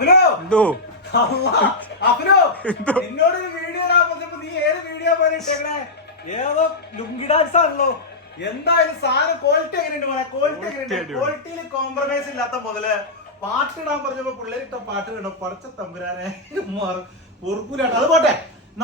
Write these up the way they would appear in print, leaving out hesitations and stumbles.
Hello എന്തോ അഫ്നോ, നിന്നോട് ഒരു വീഡിയോ ഇടാൻ പറഞ്ഞപ്പോ നീ ഏത് വീഡിയോ പോലെ ഇട്ടേക്കണേ? ഏതോ ലുങ്കി ഡാൻസ് ആണല്ലോ. എന്തായാലും സാധനം ക്വാളിറ്റി എങ്ങനെയുണ്ട് മോനെ? ക്വാളിറ്റി എങ്ങനെയുണ്ട്? ക്വാളിറ്റിയിൽ കോംപ്രമൈസ് ഇല്ലാത്ത മുതല് പാട്ട് ഇടാൻ പറഞ്ഞപ്പോ പിള്ളേരിട്ട പാട്ട് കിട്ടും. പടച്ച തമ്പുരാനെ പൊറുക്കൂലാട്ടോ. അത് പോട്ടെ,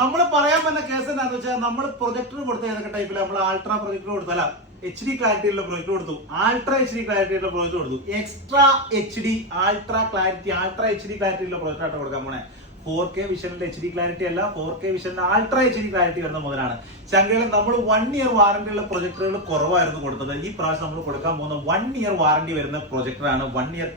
നമ്മൾ പറയാൻ വന്ന കേസ് എന്താണെന്ന് വെച്ചാൽ നമ്മൾ പ്രൊജക്ടർ കൊടുത്ത ഏതൊക്കെ ടൈപ്പിൽ നമ്മൾ അൾട്രാ പ്രൊജക്ടർ കൊടുത്തല്ല, HD ക്ലാരിറ്റിയുള്ള പ്രൊജക്ടർ കൊടുത്തു, അൾട്രാ HD ക്ലാരിറ്റിയുള്ള പ്രൊജക്ടർ കൊടുത്തു, extra HD ultra clarity HD ക്ലാരിറ്റിയുള്ള പ്രൊജക്ടർ ആയിട്ട് കൊടുക്കാൻ പോണേ. 4K വിഷനിന്റെ HD ക്ലാരിറ്റി അല്ല, 4K വിഷനിന്റെ അൾട്രാ HD ക്ലാരിറ്റി വരുന്ന മുതലാണ്. ചങ്കയിൽ നമ്മൾ 1 ഇയർ വാറന്റി ഉള്ള പ്രൊജക്ടറുകൾ കുറവായിരുന്നു കൊടുത്തത്. ഈ പ്രാവശ്യം നമ്മൾ കൊടുക്കാൻ പോകുന്ന 1 ഇയർ വാറന്റി വരുന്ന പ്രൊജക്ടറാണ്. 1 ഇയർ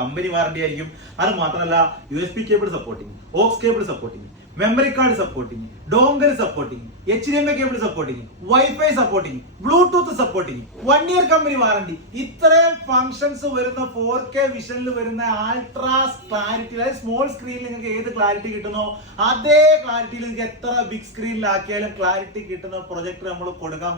കമ്പനി വാറന്റി ആയിരിക്കും. അത് മാത്രമല്ല USB cable supporting, aux cable supporting, memory card supporting, dongle supporting, HDMI cable supporting, wifi supporting, Bluetooth supporting, 1 year company warranty. ഇത്രയും ഫംഗ്ഷൻസ് വരുന്ന 4K വിഷനിൽ വരുന്ന അൾട്രാ ക്ലാരിറ്റി, അതായത് സ്മോൾ സ്ക്രീനിൽ നിങ്ങൾക്ക് ഏത് ക്ലാരിറ്റി കിട്ടുന്നോ അതേ ക്ലാരിറ്റിയിൽ നിങ്ങൾക്ക് എത്ര ബിഗ് സ്ക്രീനിലാക്കിയാലും ക്ലാരിറ്റി കിട്ടുന്ന പ്രൊജക്ടർ നമ്മൾ കൊടുക്കാൻ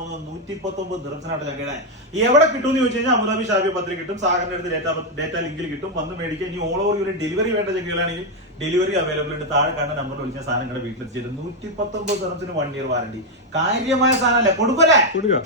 പോകുന്നത് 139 ദിർഹംസിനാണ് ചങ്കയുടെ. എവിടെ കിട്ടും എന്ന് ചോദിച്ചു കഴിഞ്ഞാൽ അബുദാബി ഷാബി പത്രി കിട്ടും, സാഗറിന്റെ അടുത്ത് ഡേറ്റ ലിങ്കിൽ കിട്ടും. വന്ന് മേടിക്കുക. ഇനി ഓൾ ഓവർ ഒരു ഡെലിവറി വേണ്ട ചങ്കകളാണെങ്കിൽ ഡെലിവറി അവൈലബിൾ ഉണ്ട്. താഴെ കാണുന്ന നമ്പറിൽ വിളിച്ച സാധനം നിങ്ങളുടെ വീട്ടിലെത്തിച്ചിട്ട് 119 ദിർഹംസിന് 1 ഇയർ വാറന്റി. കാര്യമായ സാധനമല്ലേ? കൊടുക്കല്ലേ? കൊടുക്കുക.